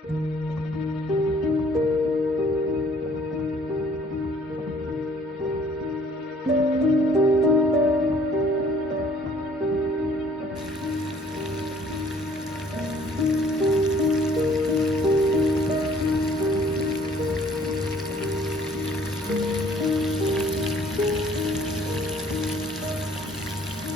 Hello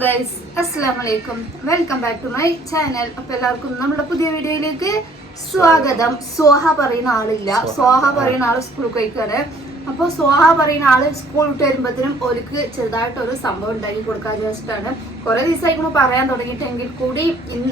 guys, അസ്സലാമലൈക്കും. Welcome back to my channel. അപ്പോൾ എല്ലാവർക്കും നമ്മുടെ പുതിയ വീഡിയോയിലേക്ക് സ്വാഗതം. സ്വാഹ പറയുന്ന ആളില്ല, സ്വാഹ പറയുന്ന ആള് സ്കൂളിൽ കഴിക്കാണ്. അപ്പോൾ സ്വാഹ പറയുന്ന ആള് സ്കൂൾ വിട്ട് വരുമ്പോഴത്തേനും ഓർക്ക് ചെറുതായിട്ടൊരു സംഭവം ഉണ്ടാക്കി കൊടുക്കാൻ വെച്ചിട്ടാണ്. കുറേ ദിവസമായിട്ട് പറയാൻ തുടങ്ങിയിട്ടെങ്കിൽ കൂടി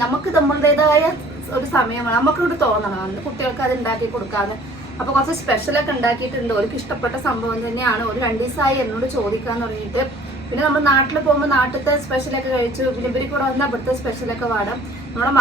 നമുക്ക് നമ്മളുടേതായ ഒരു സമയമാണ്, നമുക്കിവിടെ തോന്നണം കുട്ടികൾക്ക് അത് ഉണ്ടാക്കി കൊടുക്കാന്ന്. അപ്പോൾ കുറച്ച് സ്പെഷ്യലൊക്കെ ഉണ്ടാക്കിയിട്ടുണ്ട്. ഓർക്ക് ഇഷ്ടപ്പെട്ട സംഭവം തന്നെയാണ്. ഒരു 2 ദിവസമായി എന്നോട് ചോദിക്കാൻ തുടങ്ങിയിട്ട്. പിന്നെ നമ്മൾ നാട്ടിൽ പോകുമ്പോൾ നാട്ടിലത്തെ സ്പെഷ്യലൊക്കെ കഴിച്ചു. പിന്നെ ഇവർ കൂടെ വന്നാൽ ഇവിടുത്തെ സ്പെഷ്യലൊക്കെ വേണം. നമ്മുടെ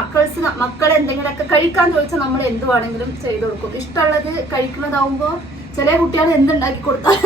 മക്കൾ എന്തെങ്കിലുമൊക്കെ കഴിക്കാൻ ചോദിച്ചാൽ നമ്മൾ എന്ത് വേണമെങ്കിലും ചെയ്തു കൊടുക്കും. ഇഷ്ടമുള്ളത് കഴിക്കുന്നതാവുമ്പോൾ ചില കുട്ടികൾ എന്തുണ്ടാക്കി കൊടുത്താൽ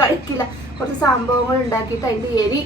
കഴിക്കില്ല. കുറച്ച് സംഭവങ്ങൾ ഉണ്ടാക്കിയിട്ട് അതിൻ്റെ എരി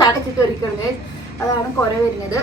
തടക്കി കയറിക്കുന്നത്, അതാണ് കുറേ വരുന്നത്.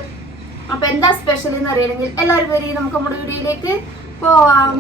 അപ്പോൾ എന്താ സ്പെഷ്യൽ എന്ന് അറിയണമെങ്കിൽ എല്ലാവരും വരി, നമുക്ക് നമ്മുടെ വീഡിയോയിലേക്ക് പോവാം.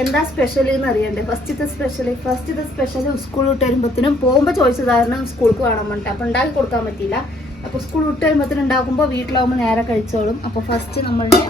എന്താ സ്പെഷ്യൽ എന്ന് അറിയണ്ടേ? ഫസ്റ്റത്തെ സ്പെഷ്യൽ സ്കൂൾ വിട്ട് വരുമ്പോഴത്തേനും പോകുമ്പോൾ ചോദിച്ചതായിരുന്നു സ്കൂൾക്ക് വേണം വേണ്ട. അപ്പോൾ ഉണ്ടാക്കി കൊടുക്കാൻ പറ്റിയില്ല. അപ്പോൾ സ്കൂൾ വിട്ട് വരുമ്പോഴത്തേനും ഉണ്ടാക്കുമ്പോൾ വീട്ടിലാവുമ്പോൾ നേരെ കഴിച്ചോളും. അപ്പോൾ ഫസ്റ്റ് നമ്മളുടെ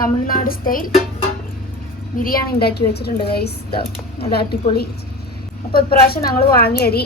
തമിഴ്നാട് സ്റ്റൈൽ ബിരിയാണി ഉണ്ടാക്കി വെച്ചിട്ടുണ്ട് ഗൈസ്. നല്ല അടിപൊളി. അപ്പോൾ ഇപ്രാവശ്യം ഞങ്ങൾ വാങ്ങിയ അരി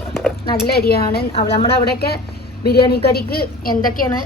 നല്ല അരിയാണ്. നമ്മുടെ അവിടെയൊക്കെ ബിരിയാണി കറിക്ക് എന്തൊക്കെയാണ്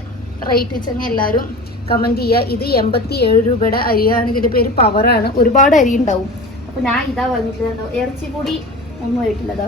റേറ്റ് വെച്ചെങ്കിൽ എല്ലാവരും കമൻറ്റ് ചെയ്യുക. ഇത് 87 രൂപയുടെ അരിയാണ്. ഇതിൻ്റെ പേര് പവറാണ്. ഒരുപാട് അരി ഉണ്ടാവും. അപ്പോൾ ഞാൻ ഇതാ വാങ്ങിയിട്ടുണ്ടോ. ഇറച്ചി കൂടി ഒന്നും ആയിട്ടില്ലതോ,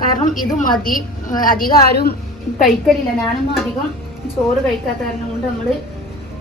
കാരണം ഇത് മതി. അധികം ആരും കഴിക്കലില്ല. ഞാനൊന്നും അധികം ചോറ് കഴിക്കാത്ത കാരണം കൊണ്ട് നമ്മൾ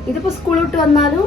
ഇതിപ്പോൾ സ്കൂൾ വിട്ട് വന്നാലും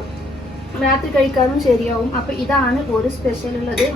രാത്രി കഴിക്കാനും ശരിയാവും. അപ്പോൾ ഇതാണ് ഒരു സ്പെഷ്യൽ ഉള്ളത്.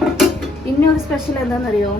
പിന്നെ ഒരു സ്പെഷ്യൽ എന്താണെന്നറിയോ?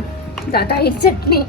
ഇതാ തൈര് ചട്നി.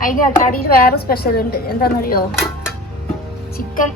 അതിൻ്റെ അടിയിൽ വേറെ സ്പെഷ്യൽ ഉണ്ട്. എന്താണെന്നറിയോ? ചിക്കൻ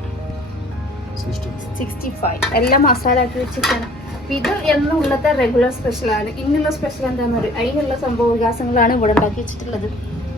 65 എല്ലാം മസാല ആക്കി വെച്ചിട്ടാണ്. അപ്പം ഇത് എന്നുള്ളത്തെ റെഗുലർ സ്പെഷ്യലാണ്. ഇന്നുള്ള സ്പെഷ്യൽ എന്താണെന്ന് പറയും, അതിനുള്ള സംഭവ വികാസങ്ങളാണ് ഇവിടെ ഉണ്ടാക്കി വെച്ചിട്ടുള്ളത്.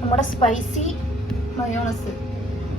നമ്മുടെ സ്പൈസി മയോണസ്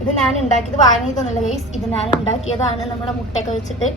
ഇത് ഞാൻ ഉണ്ടാക്കിയത് വാങ്ങിയതൊന്നുമില്ല ഗൈസ്, ഇത് ഞാൻ ഉണ്ടാക്കിയതാണ്. നമ്മുടെ മുട്ടയൊക്കെ വെച്ചിട്ട്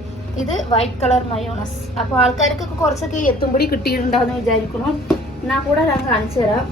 ഇത് വൈറ്റ് കളർ മയോണസ്. അപ്പോൾ ആൾക്കാർക്കൊക്കെ കുറച്ചൊക്കെ എത്തുമ്പടി കിട്ടിയിട്ടുണ്ടാവുമെന്ന് വിചാരിക്കണം. എന്നാൽ കൂടെ ഞാൻ കാണിച്ചു തരാം.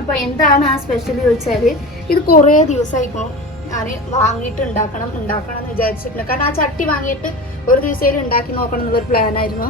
അപ്പോൾ എന്താണ് ആ സ്പെഷ്യൽ ചോദിച്ചാൽ, ഇത് കുറേ ദിവസമായിക്കണം ഞാൻ വാങ്ങിയിട്ട് ഉണ്ടാക്കണം എന്ന് വിചാരിച്ചിട്ടുണ്ട്. കാരണം ആ ചട്ടി വാങ്ങിയിട്ട് ഒരു ദിവസം ഉണ്ടാക്കി നോക്കണം എന്നുള്ളൊരു പ്ലാനായിരുന്നു.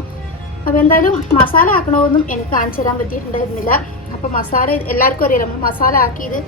അപ്പോൾ എന്തായാലും മസാല ആക്കണമെന്നും എനിക്ക് കാണിച്ചു തരാൻ പറ്റിയിട്ടുണ്ടായിരുന്നില്ല. അപ്പോൾ മസാല എല്ലാവർക്കും അറിയാം, നമ്മൾ മസാല ആക്കിയത്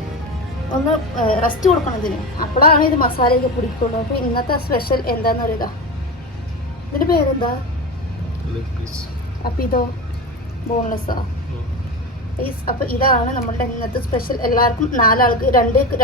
ഒന്ന് റെസ്റ്റ് കൊടുക്കണം ഇതിന്, അപ്പോഴാണ് ഇത് മസാലയൊക്കെ പിടിക്കുള്ളൂ. അപ്പോൾ ഇന്നത്തെ സ്പെഷ്യൽ എന്താണെന്ന് പറയുക, ഇതിൻ്റെ പേരെന്താ? അപ്പോൾ ഇതോ ബോൺലെസ്സാ. അപ്പോൾ ഇതാണ് നമ്മളുടെ ഇന്നത്തെ സ്പെഷ്യൽ. എല്ലാവർക്കും 4 ആൾക്ക്,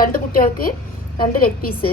രണ്ട് കുട്ടികൾക്ക് 2 ലെഗ് പീസ്,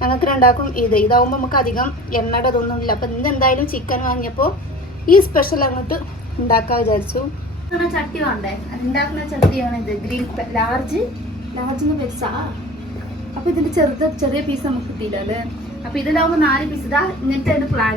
ഞങ്ങൾക്ക് 2 ആൾക്കും ഇതാവുമ്പോൾ നമുക്ക് അധികം എണ്ണയുടെ ഇതൊന്നുമില്ല. അപ്പം ഇന്ന് എന്തായാലും ചിക്കൻ വാങ്ങിയപ്പോൾ ഈ സ്പെഷ്യൽ അങ്ങോട്ട് ഉണ്ടാക്കാൻ വിചാരിച്ചു. ചട്ടി വേണ്ടേ? അതുണ്ടാക്കുന്ന ചട്ടിയാണ് ഇത്. ഗ്രീൻ ലാർജിന് പെരുസാ. അപ്പോൾ ഇതിൻ്റെ ചെറിയ പീസ് നമുക്ക് കിട്ടിയില്ല അല്ലേ? അപ്പോൾ ഇതിലാവുമ്പോൾ 4 പീസ്. ഇതാ ഇങ്ങനത്തെ ഒരു പ്ലാൻ.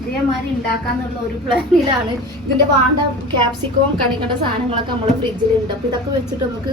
ഇതേമാതിരി ഉണ്ടാക്കാന്നുള്ള ഒരു പ്ലാനിലാണ്. ഇതിൻ്റെ വേണ്ട ക്യാപ്സിക്കവും കണിക്കണ്ട സാധനങ്ങളൊക്കെ നമ്മുടെ ഫ്രിഡ്ജിലുണ്ട്. അപ്പോൾ ഇതൊക്കെ വെച്ചിട്ട് നമുക്ക്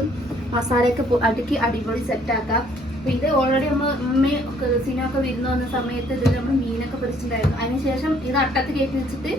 മസാലയൊക്കെ അടുക്കി അടിപൊളി സെറ്റാക്കാം. അപ്പോൾ ഇത് ഓൾറെഡി അമ്മയും സിനൊക്കെ വിരുന്ന് വന്ന സമയത്ത് ഇതിൽ നമ്മൾ മീനൊക്കെ പൊരിച്ചിട്ടുണ്ടായിരുന്നു. അതിനുശേഷം ഇത് അട്ടത്ത് കയറ്റി വെച്ചിട്ട്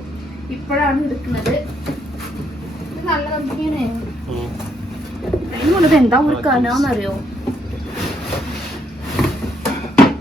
ഇപ്പോഴാണ് എടുക്കുന്നത്. ഇത് നല്ല കമ്പനിയാണ്. അതിനുള്ളത് എന്താ കൊടുക്കാനോന്നറിയോ?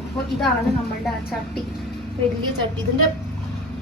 അപ്പോൾ ഇതാണ് നമ്മളുടെ ആ ചട്ടി, വലിയ ചട്ടി. ഇതിൻ്റെ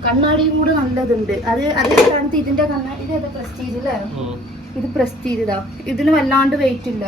കണ്ണാടിയും കൂടെ നല്ലതുണ്ട്. അതേ സ്ഥാനത്ത് ഇതിൻ്റെ കണ്ണാടി ഇത് പ്രസ്റ്റീജില്ലേ? ഇത് പ്രസ്റ്റീജ്. ഇതാ ഇതിന് വല്ലാണ്ട് വെയിറ്റ് ഇല്ല,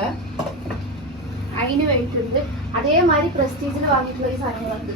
അതിന് വെയിറ്റ് ഉണ്ട്. അതേമാതിരി പ്രസ്റ്റീജിൽ വാങ്ങിയിട്ടുള്ള ഈ സാധനങ്ങളുണ്ട്.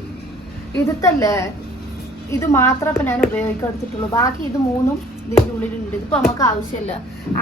ഇതിത്തല്ലേ ഇത് മാത്രമേ ഇപ്പം ഞാൻ ഉപയോഗിക്കാൻ എടുത്തിട്ടുള്ളൂ. ബാക്കി ഇത് 3ഉം ഇതിൻ്റെ ഉള്ളിലുണ്ട്. ഇതിപ്പോൾ നമുക്ക് ആവശ്യമില്ല.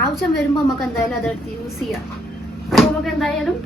ആവശ്യം വരുമ്പോൾ നമുക്ക് എന്തായാലും അതെടുത്ത് യൂസ് ചെയ്യാം. അപ്പോൾ നമുക്ക് എന്തായാലും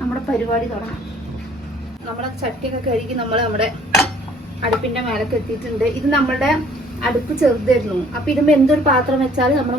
നമ്മുടെ പരിപാടി തുടങ്ങാം. നമ്മുടെ ചട്ടിയൊക്കെ കഴുകി നമ്മുടെ അടുപ്പിൻ്റെ മേലൊക്കെ എത്തിയിട്ടുണ്ട്. ഇത് നമ്മളുടെ അടുപ്പ് ചെറുതായിരുന്നു. അപ്പം ഇതുമ്പോൾ എന്തൊരു പാത്രം വെച്ചാൽ നമ്മൾ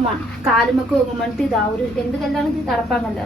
കാലുമൊക്കെ വെക്കുമ്പോഴത്തെ ഇതാ ഒരു എന്ത് കല്ലാണ് ഇത്? തടപ്പാൻ കല്ല.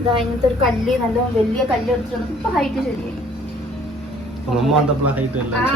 ഇതാ ഇങ്ങനത്തെ ഒരു കല്ല്, നല്ല വലിയ കല്ല് എടുത്തിട്ട് ഇപ്പൊ ഹൈറ്റ് ശരിയായി.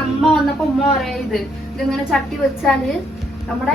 അമ്മ വന്നപ്പോ ഉമ്മ പറയാ ഇതിങ്ങനെ ചട്ടി വെച്ചാല് നമ്മുടെ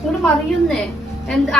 ഇങ്ങോട്ട് മറിയുന്നേ.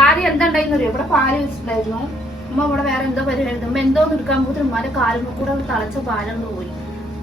ആദ്യം എന്താ ഉണ്ടായിന്നറിയോ? ഇവിടെ പാല് വെച്ചിട്ടുണ്ടായിരുന്നു. ഉമ്മ ഇവിടെ വേറെ എന്തോ പരിപാടി ഉമ്മ എന്തോ എടുക്കാൻ പോകുമ്പോൾ ഉമ്മാന്റെ കാലുമ്പോൾ കൂടെ ഒരു തളച്ച പാലുണ്ട് പോയി.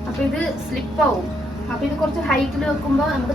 അപ്പൊ ഇത് സ്ലിപ്പാവും. അപ്പൊ ഇത് കുറച്ച് ഹൈറ്റിൽ വെക്കുമ്പോ നമുക്ക്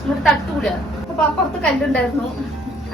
ഇങ്ങോട്ട് തട്ടൂല. അപ്പൊ അപ്പുറത്ത് കല്ലുണ്ടായിരുന്നു,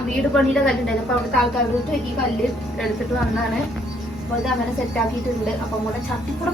വീട് പണിയുടെ കല്ലുണ്ടായിരുന്നു. അപ്പൊ അവിടുത്തെ ആൾക്കാരോട്ട് ഈ കല്ല് എടുത്തിട്ട് വന്നാണ്. അപ്പൊ ഇത് അങ്ങനെ സെറ്റ് ആക്കിയിട്ടുണ്ട്. അപ്പൊ നമ്മുടെ ചട്ടിക്കൂടെ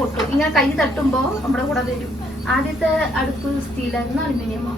പൊട്ടും. ഇങ്ങനെ കൈ തട്ടുമ്പോ നമ്മുടെ കൂടെ വരും. ആദ്യത്തെ അടുപ്പ് സ്റ്റീലായിരുന്നു, അലുമിനിയമോ?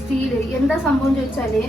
സ്റ്റീല്. എന്താ സംഭവം ചോദിച്ചാല്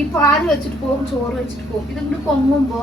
ഈ പാല് വെച്ചിട്ട് പോകും, ചോറ് വെച്ചിട്ട് പോകും. ഇതിങ്ങോട്ട് പൊങ്ങുമ്പോ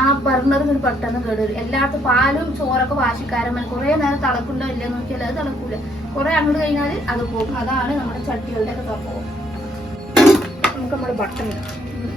ആ ബർണർ പെട്ടെന്ന് കേടുവരും. എല്ലായിടത്തും പാലും ചോറൊക്കെ വാശിക്കാരന്മാർ കുറെ നേരം തിളക്കുണ്ടോ ഇല്ല നോക്കിയാൽ അത് തിളക്കൂല. കുറെ അങ്ങോട്ട് കഴിഞ്ഞാൽ അത് പോകും. അതാണ് നമ്മുടെ ചട്ടികളുടെ ഒക്കെ സംഭവം. നമുക്ക് നമ്മുടെ ബട്ടർ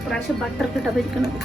പ്രാവശ്യം ബട്ടർ കിട്ടാൻ ഇരിക്കുന്നത്.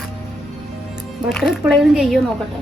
ബട്ടർ ഇപ്പോഴേലും ചെയ്യുമോ നോക്കട്ടെ.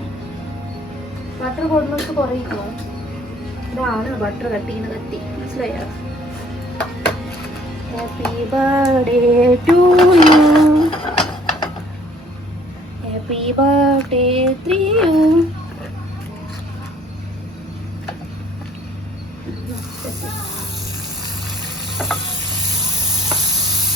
ബട്ടർ കൊടുന്നിട്ട് കുറയിക്കോ. ഇതാണ് ബട്ടർ കട്ട് ചെയ്യുന്ന കത്തി, മനസ്സിലായോ? Happy birthday to you. Happy birthday to you.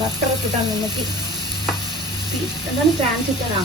Butter ഇട്ടിട്ടാണ് നമുക്ക് എന്താണ് പാൻ ചിക്കനാ?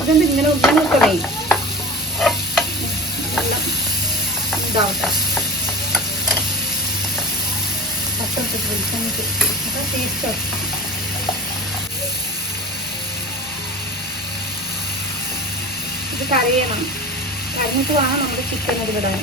ഇതെന്ത് ഇങ്ങനെ ഉള്ളിൽ നിൽക്കണേ? ഉണ്ടാവട്ടെ. ബട്ടർ ഇട്ടിട്ട് വിളിച്ചെനിക്ക് അപ്പൊ ടേസ്റ്റ്. ഇത് കരയണം. കരഞ്ഞിട്ട് വേണം നമ്മുടെ ചിക്കൻ അത് വിടാൻ.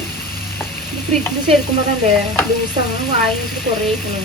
ഇത് ഫ്രിഡ്ജിൽ ചേർക്കുമ്പോൾ തന്നെ ലൂസാണ്. വാങ്ങിയിട്ട് കുറേ ഇരിക്കുന്നു.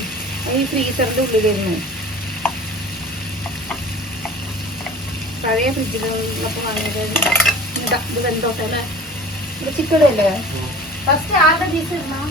ഈ ഫ്രീസറിൻ്റെ ഉള്ളിലിരുന്നു. പഴയ ഫ്രിഡ്ജിലൊക്കെ വാങ്ങിയത്. ഇത് വെന്തോട്ടെ അല്ലേ? ഇത് ചിക്കൻ അല്ലേ? ഫസ്റ്റ് ആരുടെ പീസ് ഇടണം?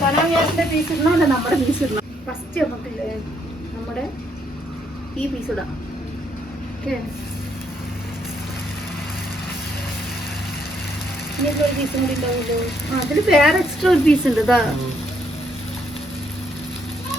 സനാമിയാസിൻ്റെ പീസ് ഇടണം അല്ല നമ്മുടെ പീസ് ഇടണം? ഫസ്റ്റ് നമുക്കില്ലേ നമ്മുടെ ഈ പീസ് ഇടാം. ഓക്കെ, ഇനിയൊക്കെ ഒരു പീസും കൂടി ഉണ്ടാവുമല്ലോ. അതിൽ വേറെ എക്സ്ട്രാ ഒരു പീസ് ഉണ്ട്. ഇതാ,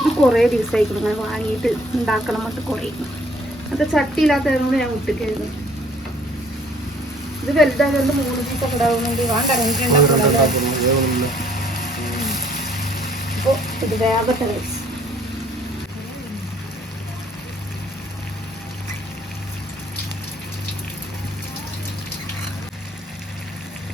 ഇത് കുറേ ദിവസമായിരിക്കും ഞാൻ വാങ്ങിയിട്ട് ഉണ്ടാക്കണം എന്നിട്ട് കുറേ. അത് ചട്ടിയില്ലാത്തതിനോട് ഞാൻ വിട്ടിക്കായിരുന്നു. ഇത് വലുതായതുകൊണ്ട് 3 പീസൊക്കെ ഇടാവുന്നുണ്ട്. അപ്പോൾ ഇത് വേഗത്തെ കഴിച്ചു.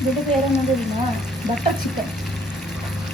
ഇതിൻ്റെ പേരെന്നത് ബട്ടർ ചിക്കൻ.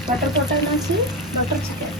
ബട്ടർ പൊട്ടാന്ന് വെച്ച് ബട്ടർ ചിക്കൻ.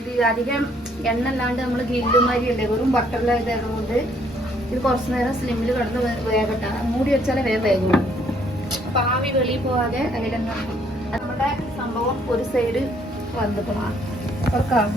ഇത് അധികം എണ്ണ അല്ലാണ്ട് നമ്മൾ ഗ്രില്ലുമാരിയല്ലേ, വെറും ബട്ടറിലായതുകൊണ്ട് ഇത് കുറച്ച് നേരം സ്ലിമ്മിൽ കിടന്ന് വേഗട്ട. മൂടി വെച്ചാലേ വേഗം. അപ്പം ആവി വെളിയിൽ പോവാതെ അതിലെണ്ണ. നമ്മുടെ സംഭവം ഒരു സൈഡ് വന്നിക്കണം. ഓർക്കാം.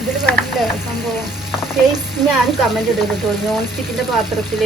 ഇതിൽ വരില്ല സംഭവം. ഞാൻ കമൻറ്റ് ഇടും കേട്ടോ. നോൺ സ്റ്റിക്കിൻ്റെ പാത്രത്തിൽ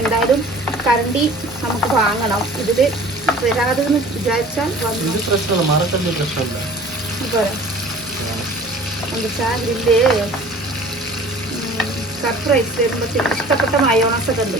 എന്തായാലും കരണ്ടി നമുക്ക് വാങ്ങണം. ഇതിൽ വരാതെ വിചാരിച്ചാൽ എന്താ ഇതിൻ്റെ സർപ്രൈസ് വരുമ്പോഴത്തേക്ക് ഇഷ്ടപ്പെട്ട മയോണസൊക്കെ ഉണ്ട്.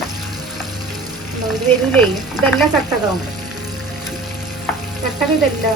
ഇത് വരില്ലേ? ഇതെല്ലാം ചട്ടകം. ചട്ടകം ഇതല്ല.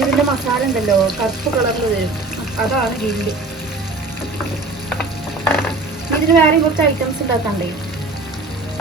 ഇതിൻ്റെ മസാല ഉണ്ടല്ലോ കറുപ്പ് കളറിൽ വരും. അതാണ് ഗ്രില്ല്. ഇതിന് വേറെ കുറച്ച് ഐറ്റംസ് ഉണ്ടാക്കാണ്ടേ.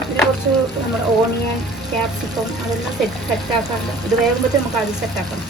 ഇതിന് കുറച്ച് നമ്മുടെ ഓണിയൻ, ക്യാപ്സിക്കം അതെല്ലാം സെറ്റാക്കാണ്ട്. ഇത് വേകുമ്പോഴത്തേ നമുക്ക് അത് സെറ്റാക്കണം.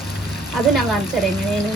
അത് ഞാൻ കാണിച്ചു തരാം എങ്ങനെയാണ്.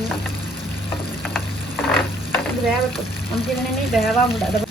ഇത് വേഗത്തും നമുക്കിങ്ങനെ വേവാൻ വിടാം.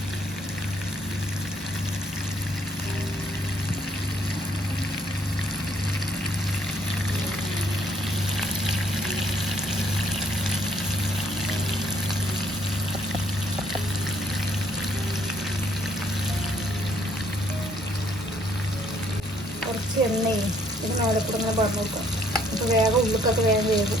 കുറച്ച് എണ്ണയും ഇത് മേലെ കൂടെ ഇങ്ങനെ പറഞ്ഞു കൊടുക്കാം. അപ്പോൾ വേഗം ഉള്ളിക്കൊക്കെ വേഗം വേകും.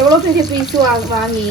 എവ്വളോ പെരിയ പീസ് വാങ്ങി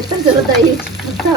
എത്ര ചെറുതായി. എന്താ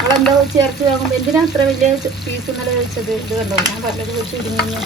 അവളെന്താ ചേർത്ത് വാങ്ങുമ്പോൾ എന്തിനാ അത്ര വലിയ പീസ് ഇന്നലെ കഴിച്ചത്? ഇത് കണ്ടോ, ഞാൻ പറഞ്ഞത് വെച്ച് ഇടുന്നു.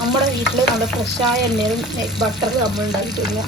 നമ്മുടെ വീട്ടിൽ നല്ല ഫ്രഷായ എണ്ണയും ബട്ടർ നമ്മൾ ഉണ്ടാക്കിയിട്ടില്ല.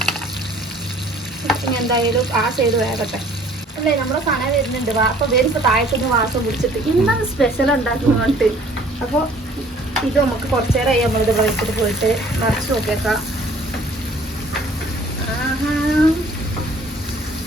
ഇനി എന്തായാലും ആ സൈഡ് വേഗട്ടെ അല്ലേ. നമ്മുടെ സാധനം വരുന്നുണ്ട്. അപ്പോൾ വരുമ്പോൾ താഴത്തുനിന്ന് വാസം പിടിച്ചിട്ട് ഇന്നത് സ്പെഷ്യൽ ഉണ്ടാക്കി പറഞ്ഞിട്ട് അപ്പോൾ ഇത് നമുക്ക് കുറച്ച് നേരമായി നമ്മളിത് വെച്ചിട്ട് പോയിട്ട് മറിച്ച് നോക്കിയേക്കാം.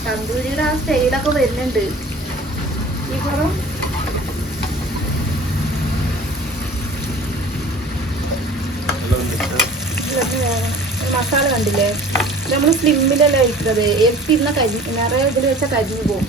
തന്തൂരിയുടെ ആ സ്റ്റൈലൊക്കെ വരുന്നുണ്ട്. ഈ കുറവ് മസാല കണ്ടില്ലേ? നമ്മൾ സ്ലിമ്മിലല്ല കഴിക്കുന്നത്. എത്തിരുന്ന നിറയെ ഇതിൽ വെച്ചാൽ കരിഞ്ഞു പോകും.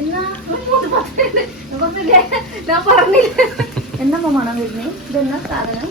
എന്നാ ഞാൻ പറഞ്ഞില്ലേ എന്താ മണം വരുന്നേ? ഇതെന്നാ സാധനം?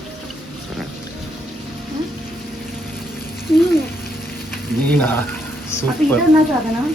അപ്പൊ ഇതെന്നാ സാധനം?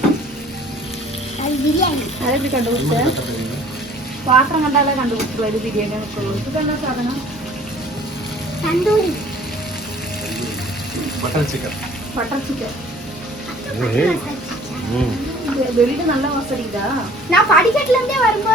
അതെപ്പി കണ്ടുപിടിച്ചേ? പാത്രം കണ്ടാലേ കണ്ടുപിടിച്ചുള്ളൂ ഒരു ബിരിയാണി നിൽക്കുള്ളൂ. ഇതെന്നാ സാധനം? Butter chicken. വെളിയിൽ നല്ല മസാല. ഞാൻ പഠിച്ചിട്ടില്ല വരുമ്പോ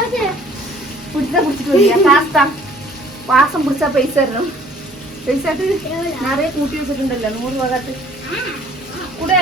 വാസം പിടിച്ചാ പൈസ തരണം. പൈസ നിറയെ കൂട്ടി വെച്ചിട്ടുണ്ടല്ലോ 100 ഭാഗത്ത് കൂടെ.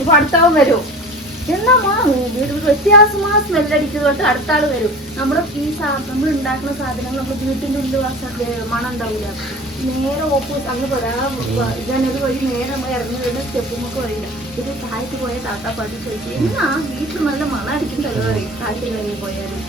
ഇപ്പൊ അടുത്താവും വരും. എന്നാ വ്യത്യാസമാ സ്മെല്ലടിച്ചത് തൊട്ട് അടുത്ത ആള് വരും. നമ്മുടെ ഈ നമ്മൾ ഉണ്ടാക്കുന്ന സാധനങ്ങൾ നമ്മൾ വീട്ടിൻ്റെ ഉള്ളിൽ മണം ഉണ്ടാവില്ല. നേരെ ഓപ്പോസിറ്റ് അങ്ങ് പറയാം. ജനൽ വഴി നേരെ നമ്മൾ ഇറങ്ങി വരുന്ന സ്റ്റെപ്പുമൊക്കെ വരില്ല. ഇത് താഴത്ത് പോയ താത്ത പാട്ടി ചോദിച്ചു എന്നാ വീട്ടിൽ നല്ല മണം അടിക്കുന്നല്ലോ പറയും താഴത്തിൽ കഴിഞ്ഞ് പോയാലും.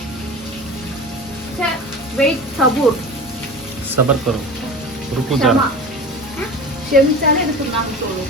പക്ഷെ വെയിറ്റ് ക്ഷമിച്ചാലേ ഇത് തിന്നാൻ പറ്റുള്ളൂ.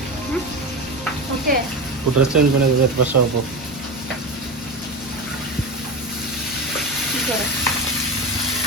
ഓക്കെ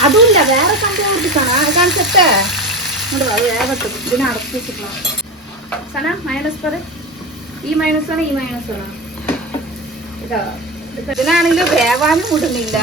അതുമില്ല വേറെ സംഭവം കൊടുത്തിട്ടാണ് കാണിച്ചേ. വേഗത്തും ഇതിനെ അടച്ചു വെച്ചിട്ടുള്ള സന മൈനസ് പറ. ഈ മൈനസാണ് ഈ മൈനസാണ്. ഇതാ ഇതിനാണെങ്കിലും വേവാനും വിടുന്നില്ല.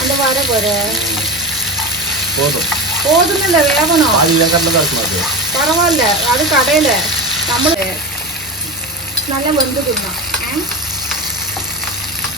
എന്റെ വര പോരെ ഓതുന്നില്ല. വേവണോ? കുറവല്ല അത് കടയില് നമ്മള് നല്ല വെന്ത് തിന്നാം.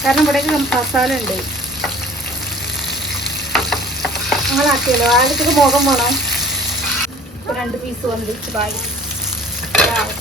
കാരണം ഇവിടേക്ക് മസാല ഉണ്ട്. ഞങ്ങളാക്കിയല്ലോ ആയിരത്തേക്ക് മുഖം വേണം. 2 പീസ് വന്നിട്ട് ബാഗ്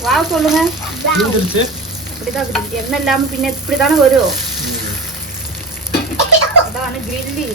വാ சொல்லுங்க. இப்படிதான் எண்ணெல்லாம் பின்ன இப்படிதானே வரும். அதான் கிரில்லி.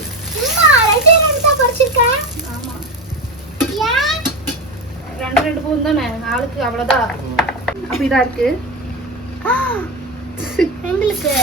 ஆமா 2 பூன் தானே ஆளுக்கு அவ்வளவுதான். அப்ப இதா இருக்கு எங்களுக்கு.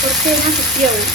കുറച്ചേനാ കുട്ടിയാവും.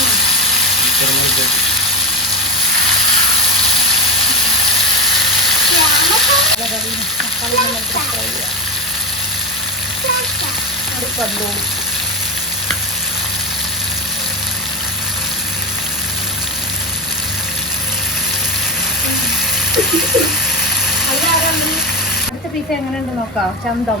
അടുത്ത പീസ് എങ്ങനെയുണ്ട് നോക്കാം. ചന്തം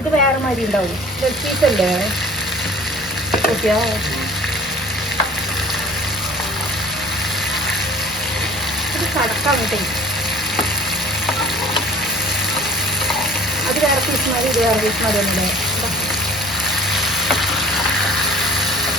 ഇത് വേറെ മാതിരി ഉണ്ടാവും. ലെഗ് പീസ് അല്ലേ ഓക്കെയോ? ഇത് കടക്കാം കേട്ടെ. അത് വേറെ പീസ് മാതിരി ഇത് വേറെ പീസ് മാതിരി ഒന്നുമില്ലേ?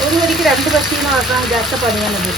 ഒരു വരിക്ക് 2 പശീന്ന് ആക്കാൻ വിചാരിച്ച പണിയാണത്.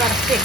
കറക്റ്റ്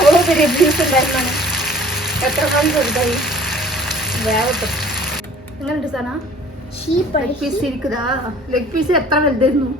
എவ்வளோ பெரிய பீஸ் ഉണ്ടായിരുന്നാണ്. എത്ര കാലം ചെറുതായി വേവട്ടെ. എങ്ങനെയുണ്ട് സാധന? ലെഗ് പീസ് ഇരിക്കുതാ. ലെഗ് പീസ് എത്ര വലുതായിരുന്നു.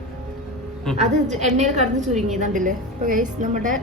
അത് എണ്ണയിൽ കടന്ന് ചുരുങ്ങിയതുണ്ടല്ലേ. അപ്പൊ ഗൈസ് നമ്മുടെ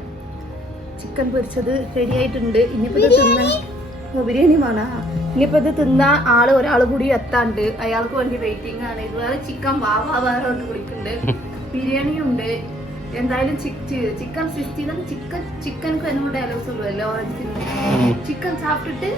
ചിക്കൻ പൊരിച്ചത് റെഡി ആയിട്ടുണ്ട്. ഇനിയിപ്പോ ഇത് തിന്നാൻ ബിരിയാണി വേണ. ഇനിയിപ്പോ ഇത് തിന്നാൻ ഒരാൾ കൂടി എത്താണ്ട്. അയാൾക്ക് വേണ്ടി വെയിറ്റിംഗ് ആണ്. ഇതുവരെ ചിക്കൻ വേറെ കൊണ്ട് കുടിക്കുന്നുണ്ട്. ബിരിയാണിയും ഉണ്ട്. എന്തായാലും ചിക്കൻ 60 ചിക്കനുக்கு என்னோட டயலாக் சொல்லுவல்ல ஆரஞ்சு சிக்கன் சாப்பிட்டுட்டு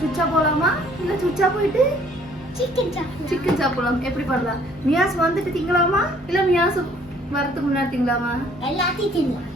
சுச்சா போலாமா இல்ல சுச்சா போயிட்டு சிக்கன் சாப்பிடலாம். எப்படி பண்ணலாம்? மியாஸ் வந்துட்டு திங்கலாமா இல்ல மியாஸ் வரதுக்கு முன்னாடி திங்கலாமா? எல்லாத்தையும் திங்கலாம்.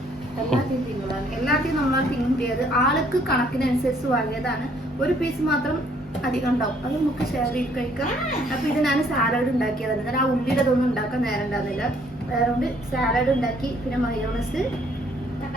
എല്ലാத்தைയും നമ്മളാൽ തിങ്ങ முடியாது. ആൾക്ക് കണക്കിനനുസരിച്ച് വാങ്ങിയതാണ്. ഒരു പീസ് മാത്രം അധികം ഉണ്ടാവും. അത് നമുക്ക് ഷെയർ ചെയ്ത് കഴിക്കാം. അപ്പൊ ഇത് ഞാൻ സാലഡ് ഉണ്ടാക്കിയതാണ്. ഞാൻ ആ ഉള്ളിയുടെ ഇതൊന്നും ഉണ്ടാക്കാൻ നേരം ഉണ്ടാകുന്നില്ല. വേറെ സാലഡ് ഉണ്ടാക്കി പിന്നെ മയോണസ്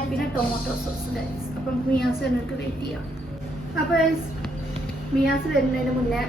പിന്നെ ടൊമാറ്റോ സോസ്. അപ്പം മിയാസ് എനിക്ക് വെയിറ്റ് ചെയ്യാം. അപ്പൊ മിയാസ് വരുന്നതിന് മുന്നേ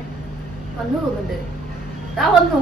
വന്നു തോന്നുന്നുണ്ട്. വന്നു.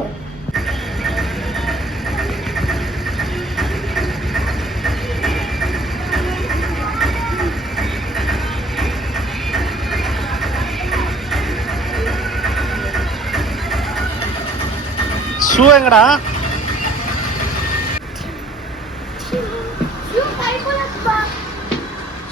ഷൂ എങ്ങടാ?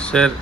ശരി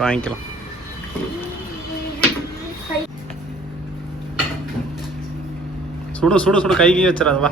വാങ്ങിക്കണം. சுடு சுடு சுடு கைக்கு வச்சிடாத வா.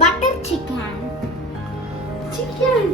பட்டர் சிக்கன்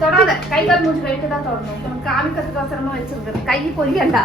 തൊടാതെ കൈ കാൽ മൂച്ച് കഴിച്ചിട്ടാ തുടങ്ങും. കാമിക്കത്ത് അവസരമ വെച്ചിട്ടുണ്ട്. കൈ പൊരിയണ്ട.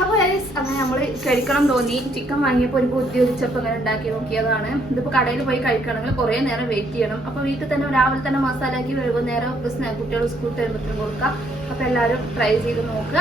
അപ്പൊ അങ്ങനെ നമ്മള് കഴിക്കണം തോന്നി. ചിക്കൻ വാങ്ങിയപ്പോൾ ഒരു ബുദ്ധി ഉദിച്ചപ്പോ അങ്ങനെ ഉണ്ടാക്കി നോക്കിയതാണ്. ഇതിപ്പോ കടയിൽ പോയി കഴിക്കണമെങ്കിൽ കുറെ നേരം വെയിറ്റ് ചെയ്യണം. അപ്പൊ വീട്ടിൽ തന്നെ രാവിലെ തന്നെ മസാല ആക്കി വൈകുന്നേരം കുട്ടികൾ സ്കൂൾ വരുമ്പോഴത്തേക്കും കൊടുക്കാം. അപ്പൊ എല്ലാവരും ട്രൈ ചെയ്ത് നോക്കുക.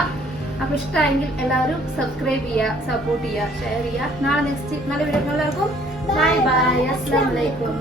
അപ്പൊ ഇഷ്ടമായെങ്കിൽ എല്ലാവരും സബ്സ്ക്രൈബ് ചെയ്യുക, സപ്പോർട്ട് ചെയ്യുക, ഷെയർ ചെയ്യുക. നാളെ നെക്സ്റ്റ് നല്ല വീഡിയോ എല്ലാവർക്കും ബൈ ബൈ. അസ്സലാമു അലൈക്കും.